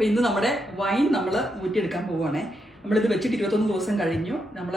അപ്പോൾ ഇന്ന് നമ്മുടെ വൈൻ നമ്മൾ ഊറ്റിയെടുക്കാൻ പോവുകയാണേ. നമ്മളിത് വെച്ചിട്ട് 21 ദിവസം കഴിഞ്ഞു. നമ്മൾ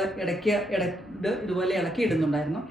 ഇതുപോലെ ഇളക്കി ഇടുന്നുണ്ടായിരുന്നു.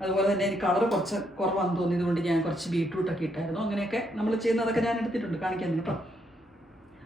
അതുപോലെ തന്നെ കളർ കുറച്ച് കുറവാണെന്ന് തോന്നിയതുകൊണ്ട് ഞാൻ കുറച്ച് ബീട്രൂട്ടൊക്കെ ഇട്ടായിരുന്നു. അങ്ങനെയൊക്കെ നമ്മൾ ചെയ്യുന്നതൊക്കെ ഞാൻ എടുത്തിട്ടുണ്ട്, കാണിക്കാൻ കേട്ടോ.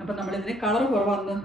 അപ്പം നമ്മളിതിന് കളർ കുറവാണെന്ന്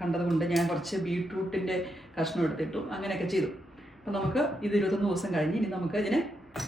കണ്ടതുകൊണ്ട് ഞാൻ കുറച്ച് ബീട്രൂട്ടിൻ്റെ കഷ്ണം എടുത്തിട്ടു. അങ്ങനെയൊക്കെ ചെയ്തു. അപ്പം നമുക്ക് ഇത് 21 ദിവസം കഴിഞ്ഞ് ഇനി നമുക്ക് ഇതിനെ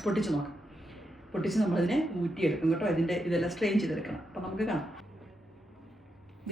പൊട്ടിച്ച് നോക്കാം. പൊട്ടിച്ച് നമ്മളിതിനെ ഊറ്റിയെടുക്കും കേട്ടോ. ഇതെല്ലാം സ്ട്രെയിൻ ചെയ്തെടുക്കണം. അപ്പം നമുക്ക് കാണാം.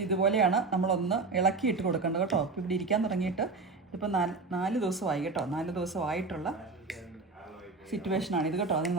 ഇതുപോലെയാണ് നമ്മളൊന്ന് ഇളക്കിയിട്ട് കൊടുക്കേണ്ടത് കേട്ടോ. ഇപ്പോൾ ഇവിടെ ഇരിക്കാൻ തുടങ്ങിയിട്ട് ഇതിപ്പോൾ 4 ദിവസമായി കേട്ടോ. 4 ദിവസമായിട്ടുള്ള സിറ്റുവേഷനാണ് ഇത് കേട്ടോ. അതിന്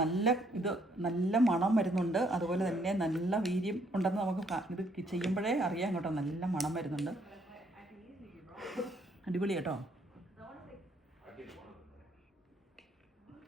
നല്ല മണം വരുന്നുണ്ട്. അതുപോലെ തന്നെ നല്ല വീര്യം ഉണ്ടെന്ന് നമുക്ക് ഇത് ചെയ്യുമ്പോഴേ അറിയാം കേട്ടോ. നല്ല മണം വരുന്നുണ്ട്. അടിപൊളി കേട്ടോ.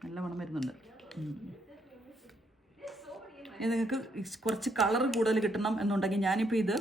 നല്ല മണം വരുന്നുണ്ട്. നിങ്ങൾക്ക് കുറച്ച് കളർ കൂടുതൽ കിട്ടണം എന്നുണ്ടെങ്കിൽ ഞാനിപ്പോൾ ഇത്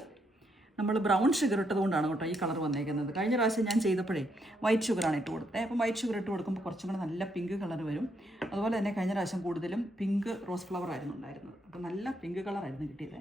നമ്മൾ ബ്രൗൺ ഷുഗർ ഇട്ടതുകൊണ്ടാണ് കേട്ടോ ഈ കളർ വന്നേക്കുന്നത്. കഴിഞ്ഞ പ്രാവശ്യം ഞാൻ ചെയ്തപ്പോഴേ വൈറ്റ് ഷുഗറാണ് ഇട്ട് കൊടുത്തത്. അപ്പം വൈറ്റ് ഷുഗർ ഇട്ട് കൊടുക്കുമ്പോൾ കുറച്ചും കൂടെ നല്ല പിങ്ക് കളർ വരും. അതുപോലെ തന്നെ കഴിഞ്ഞ പ്രാവശ്യം കൂടുതലും പിങ്ക് റോസ് ഫ്ലവർ ആയിരുന്നു ഉണ്ടായിരുന്നത്. അപ്പോൾ നല്ല പിങ്ക് കളറായിരുന്നു കിട്ടിയത്.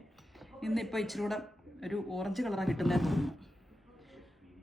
ഇന്നിപ്പോൾ ഇച്ചിരി കൂടെ ഒരു ഓറഞ്ച് കളറാണ് കിട്ടുന്നതെന്ന് തോന്നുന്നു.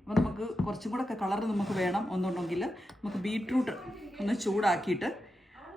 അപ്പോൾ നമുക്ക് കുറച്ചും കൂടെ ഒക്കെ കളർ നമുക്ക് വേണം എന്നുണ്ടെങ്കിൽ നമുക്ക് ബീട്രൂട്ട് ഒന്ന് ചൂടാക്കിയിട്ട്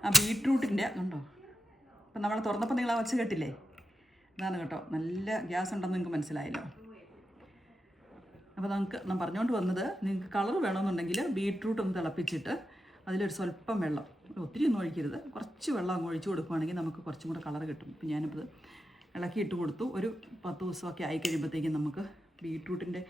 ആ ബീട്രൂട്ടിൻ്റെ ഉണ്ടോ, അപ്പം നമ്മൾ തുറന്നപ്പോൾ നിങ്ങൾ വച്ച് കേട്ടില്ലേ, ഇതാണ് കേട്ടോ. നല്ല ഗ്യാസ് ഉണ്ടെന്ന് നിങ്ങൾക്ക് മനസ്സിലായല്ലോ. അപ്പോൾ ഞാൻ പറഞ്ഞുകൊണ്ട് വന്നത്, നിങ്ങൾക്ക് കളർ വേണമെന്നുണ്ടെങ്കിൽ ബീട്രൂട്ട് ഒന്ന് തിളപ്പിച്ചിട്ട് അതിലൊരു സ്വല്പം വെള്ളം, ഒത്തിരി ഒന്നും ഒഴിക്കരുത്, കുറച്ച് വെള്ളം അങ്ങ് ഒഴിച്ചു കൊടുക്കുകയാണെങ്കിൽ നമുക്ക് കുറച്ചും കൂടെ കളർ കിട്ടും. ഇപ്പം ഞാനിപ്പോൾ ഇളക്കിയിട്ട് കൊടുത്തു. ഒരു 10 ദിവസമൊക്കെ ആയി കഴിയുമ്പോഴത്തേക്കും നമുക്ക് ബീട്രൂട്ടിൻ്റെ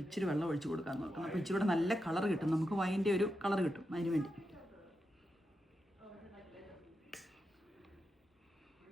ഇച്ചിരി വെള്ളം ഒഴിച്ച് കൊടുക്കാൻ നോക്കണം. അപ്പോൾ ഇച്ചിരി കൂടെ നല്ല കളർ കിട്ടും, നമുക്ക് വൈൻ്റെ ഒരു കളർ കിട്ടും. അതിന് വേണ്ടി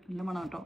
നല്ല മണം കേട്ടോ.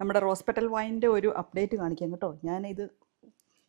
നമ്മുടെ റോസ് പെറ്റൽ വൈൻ്റെ ഒരു അപ്ഡേറ്റ് കാണിക്കാം കേട്ടോ. ഞാനിത്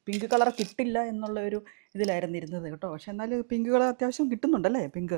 പിങ്ക് കളർ കിട്ടില്ല എന്നുള്ള ഒരു ഇതിലായിരുന്നു ഇരുന്നത് കേട്ടോ. പക്ഷെ എന്നാലും പിങ്ക് കളർ അത്യാവശ്യം കിട്ടുന്നുണ്ടല്ലേ, പിങ്ക്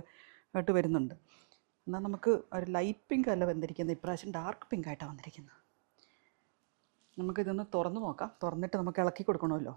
ആയിട്ട് വരുന്നുണ്ട്. എന്നാൽ നമുക്ക് ഒരു ലൈറ്റ് പിങ്ക് അല്ല വന്നിരിക്കുന്നത്, ഇപ്രാവശ്യം ഡാർക്ക് പിങ്ക് ആയിട്ടാണ് വന്നിരിക്കുന്നത്. നമുക്കിതൊന്ന് തുറന്ന് നോക്കാം. തുറന്നിട്ട് നമുക്ക് ഇളക്കി കൊടുക്കണമല്ലോ.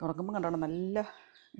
തുറക്കുമ്പോൾ കണ്ടോ നല്ല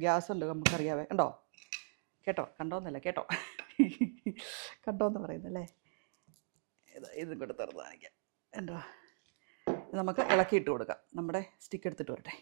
ഗ്യാസ് ഉണ്ട്, നമുക്കറിയാവേ. കേട്ടോ കണ്ടോന്നല്ല കേട്ടോ കണ്ടോന്ന് പറയുന്നല്ലേ. ഇതും കൂടെ തുറന്ന് കാണിക്കാം. നമുക്ക് ഇളക്കിയിട്ട് കൊടുക്കാം. നമ്മുടെ സ്റ്റിക്ക് എടുത്തിട്ട് വരട്ടെ.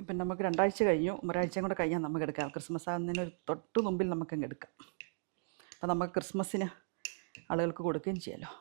ഇപ്പം നമുക്ക് 2 ആഴ്ച കഴിഞ്ഞു. ഒരാഴ്ചയും കൂടെ കഴിഞ്ഞാൽ നമുക്ക് എടുക്കാം. ക്രിസ്മസ് ആകുന്നതിനൊരു തൊട്ട് മുമ്പിൽ നമുക്കങ്ങ് എടുക്കാം. അപ്പം നമുക്ക് ക്രിസ്മസിന് ആളുകൾക്ക് കൊടുക്കുകയും ചെയ്യാമല്ലോ.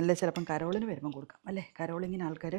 അല്ലേ ചിലപ്പം കരോളിന് വരുമ്പം കൊടുക്കാം അല്ലേ. കരോളിങ്ങിന് ആൾക്കാർ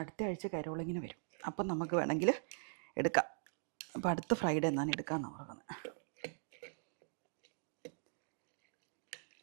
അടുത്ത ആഴ്ച കരോളിങ്ങിന് വരും. അപ്പം നമുക്ക് വേണമെങ്കിൽ എടുക്കാം. അപ്പോൾ അടുത്ത ഫ്രൈഡേ എന്നാണ് എടുക്കാമെന്നാണ് പറയുന്നത്.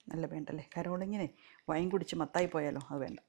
നല്ല വേണ്ടല്ലേ കരോളിങ്ങിനെ. വൈൻ കുടിച്ച് മത്തായി പോയാലോ, അത് വേണ്ട.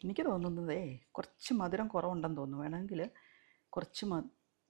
എനിക്ക് തോന്നുന്നതേ കുറച്ച് മധുരം കുറവുണ്ടെന്ന് തോന്നുന്നു. വേണമെങ്കിൽ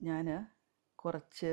ഞാൻ കുറച്ച്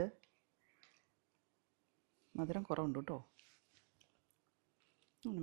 മധുരം കുറവുണ്ട് കേട്ടോ.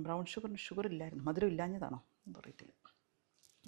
ബ്രൗൺ ഷുഗർ ഇല്ലായിരുന്നു, മധുരം ഇല്ലാഞ്ഞതാണോ എന്ന് അറിയത്തില്ല.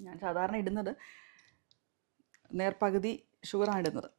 ഞാൻ സാധാരണ ഇടുന്നത് നേർപകുതി ഷുഗറാണ് ഇടുന്നത്.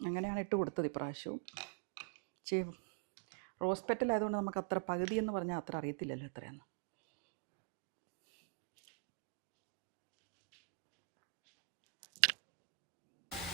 അങ്ങനെയാണ് ഇട്ട് കൊടുത്തത് ഇപ്രാവശ്യവും. റോസ് പെറ്റൽ ആയതുകൊണ്ട് നമുക്ക് അത്ര പകുതി എന്ന് പറഞ്ഞാൽ അത്ര അറിയത്തില്ലല്ലോ എത്രയാന്ന്.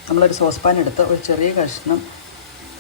നമ്മളൊരു സോസ് പാൻ എടുത്ത് ഒരു ചെറിയ കഷ്ണം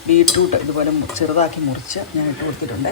ബീട്രൂട്ട് ഇതുപോലെ ചെറുതാക്കി മുറിച്ച് ഞാൻ ഇട്ട് കൊടുത്തിട്ടുണ്ട്.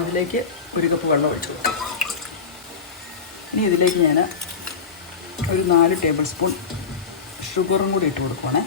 അതിലേക്ക് 1 കപ്പ് വെള്ളം ഒഴിച്ചു കൊടുക്കും. ഇനി ഇതിലേക്ക് ഞാൻ ഒരു 4 ടേബിൾ സ്പൂൺ ഷുഗറും കൂടി ഇട്ട് കൊടുക്കുവാണേ.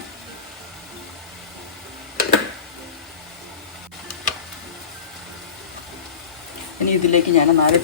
ഇനി ഇതിലേക്ക് ഞാൻ 4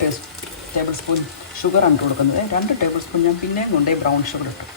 ടേബിൾ സ്പൂൺ ഷുഗറാണ് ഇട്ട് കൊടുക്കുന്നത്. 2 ടേബിൾ സ്പൂൺ ഞാൻ പിന്നെയും കൊണ്ടേ ബ്രൗൺ ഷുഗർ ഇട്ടു.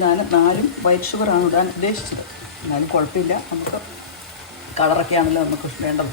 ഞാൻ 4 വൈറ്റ് ഷുഗറാണ് ഇടാൻ ഉദ്ദേശിച്ചത്. എന്നാലും കുഴപ്പമില്ല, നമുക്ക് കളറൊക്കെ ആണല്ലോ നമുക്ക് വേണ്ടത്.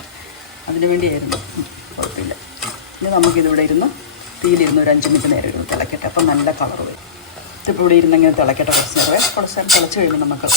അതിന് വേണ്ടിയായിരുന്നു, കുഴപ്പമില്ല. ഇനി നമുക്കിതിവിടെ ഇരുന്ന് തീയിലിരുന്ന് ഒരു 5 മിനിറ്റ് നേരം ഇരുന്ന് തിളക്കട്ടെ. അപ്പം നല്ല കളർ വരും. ഇതിപ്പോൾ ഇവിടെ ഇരുന്നിങ്ങനെ തിളക്കട്ടെ കുറച്ച് നേരം തിളച്ച് കഴിയുമ്പോൾ നമുക്ക്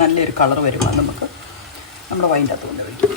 നല്ലൊരു കളർ വരുമ്പോൾ നമുക്ക് നമ്മുടെ വൈൻ്റെ അകത്ത് കൊണ്ട് വയ്ക്കും.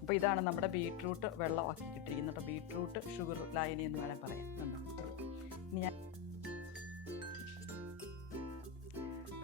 അപ്പോൾ ഇതാണ് നമ്മുടെ ബീട്രൂട്ട് വെള്ളമാക്കി കിട്ടിയിരിക്കുന്നത്. ബീട്രൂട്ട് ഷുഗർ ലായനി എന്ന് വേണേൽ പറയാം.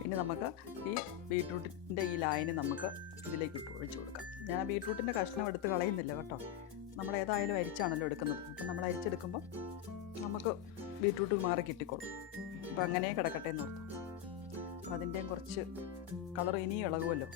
ഇനി നമുക്ക് ഈ ബീട്രൂട്ടിൻ്റെ ഈ ലായനി നമുക്ക് ഇതിലേക്ക് ഒഴിച്ചു കൊടുക്കാം. ഞാൻ ആ ബീട്രൂട്ടിൻ്റെ കഷ്ണം എടുത്ത് കളയുന്നില്ല കേട്ടോ. നമ്മൾ ഏതായാലും അരിച്ചാണല്ലോ എടുക്കുന്നത്. അപ്പം നമ്മൾ അരിച്ചെടുക്കുമ്പോൾ നമുക്ക് ബീട്രൂട്ട് മാറി കിട്ടിക്കോളും. അപ്പം അങ്ങനെ കിടക്കട്ടെ എന്ന് ഓർത്തു. അപ്പം അതിൻ്റെയും കുറച്ച് കളർ ഇനിയും ഇളകുമല്ലോ.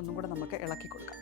ഒന്നും കൂടെ നമുക്ക് ഇളക്കി കൊടുക്കാം.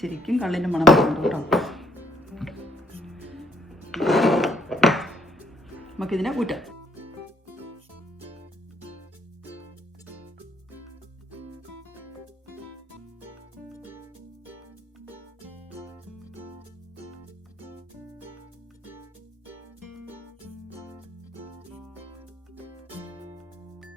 ശരിക്കും കള്ളിൻ്റെ മണം വരുന്നുണ്ട് കേട്ടോ. നമുക്കിതിനെ ഊറ്റാം.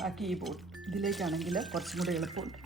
ബാക്കി ഈ ബോൾ ഇതിലേക്കാണെങ്കിൽ കുറച്ചും കൂടെ എളുപ്പമുണ്ട്.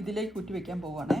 ഇതിലേക്ക് ഊറ്റി വയ്ക്കാൻ പോവുകയാണേ.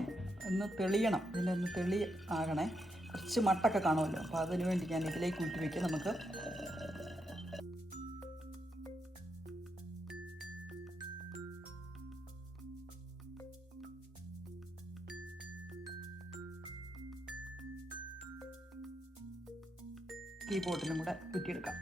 ഒന്ന് തെളിയണം, ഇതിനൊന്ന് തെളി ആകണേ. കുറച്ച് മട്ടൊക്കെ കാണുമല്ലോ. അപ്പോൾ അതിന് വേണ്ടി ഞാൻ ഇതിലേക്ക് ഊറ്റി വയ്ക്കുക. നമുക്ക് ഈ ബോട്ടിലും കൂടെ ഊറ്റിയെടുക്കാം.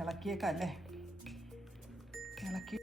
ഇളക്കിയേക്കാം അല്ലേ. ഇളക്കി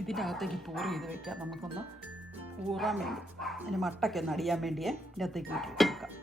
ഇതിൻ്റെ അകത്തേക്ക് പോർ ചെയ്ത് വെക്കാം. നമുക്കൊന്ന് ഊറാൻ വേണ്ടി, അതിന് മട്ടൊക്കെ ഒന്ന് അടിയാൻ വേണ്ടിയേ ഇതിൻ്റെ അകത്തേക്ക് ഊറ്റി വെക്കാം.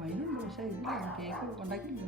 വൈനുണ്ട്, പക്ഷേ ഇതില്ല, കേക്ക് ഉണ്ടാക്കിയില്ല.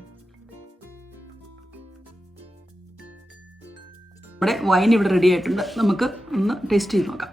ഇവിടെ വൈൻ ഇവിടെ റെഡി ആയിട്ടുണ്ട്. നമുക്ക് ഒന്ന് ടേസ്റ്റ് ചെയ്ത് നോക്കാം.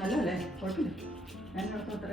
നല്ലല്ലേ, കുഴപ്പമില്ല. ഞാൻ അത്ര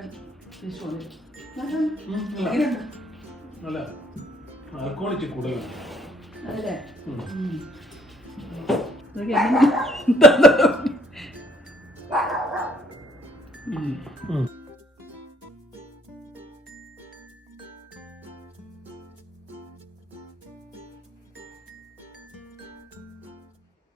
ടേസ്റ്റ് തോന്നില്ല. അതല്ലേ